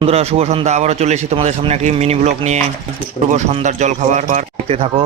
বন্ধুরা শুভ সন্ধ্যা, আবারও চলে এসেছি তোমাদের সামনে একটি মিনি ব্লগ নিয়ে। শুভ সন্ধ্যার জল খাবার দেখতে থাকো।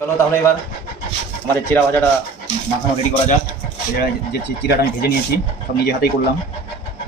চলো তাহলে এবার আমাদের চিরা ভাজাটা মাখানো রেডি করা যাক। যে চিরাটা আমি ভেজে নিয়েছি সব নিজে হাতেই করলাম।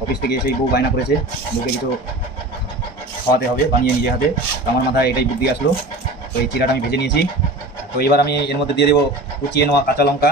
অফিস থেকে এসেই বউ বায়না করেছে, বউকে কিছু খাওয়াতে হবে বানিয়ে নিজে হাতে। তো আমার মাথায় এটাই বুদ্ধি আসলো, তো এই চিরাটা আমি ভেজে নিয়েছি। তো এবার আমি এর মধ্যে দিয়ে দেবো কুচিয়ে নেওয়া কাঁচা লঙ্কা,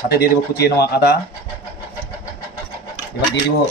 সাথে দিয়ে দেবো কুচিয়ে নেওয়া আদা। এবার দিয়ে দেবো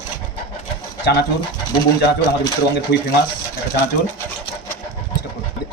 চানাচুর, বুম বুম চানাচুর, আমাদের উত্তরবঙ্গের খুবই ফেমাস একটা চানাচুর।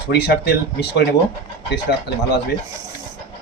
সরিষার তেল মিক্স করে নেব, টেস্টটা তাহলে ভালো আসবে।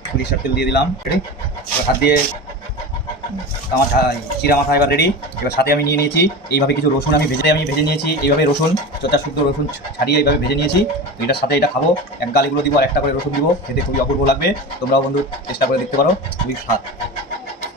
সরিষার তেল দিয়ে দিলাম, রেডি। এবার হাত দিয়ে আমার চিরা মাখা এবার রেডি। এবার সাথে আমি নিয়ে নিয়েছি এইভাবে কিছু রসুন, আমি ভেজে নিয়েছি এইভাবে রসুন, চোচা শুদ্ধ রসুন ছাড়িয়ে এইভাবে ভেজে নিয়েছি। তো এটার সাথে এটা খাবো, এক গাল এগুলো দিব আর একটা করে রসুন দিব, খেতে খুবই অপূর্ব লাগবে। তোমরাও বন্ধু চেষ্টা করে দেখতে পারো, খুবই স্বাদ,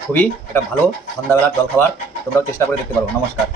খুবই এটা ভালো সন্ধ্যাবেলার জলখাবার, তোমরাও চেষ্টা করে দেখতে পারো। নমস্কার।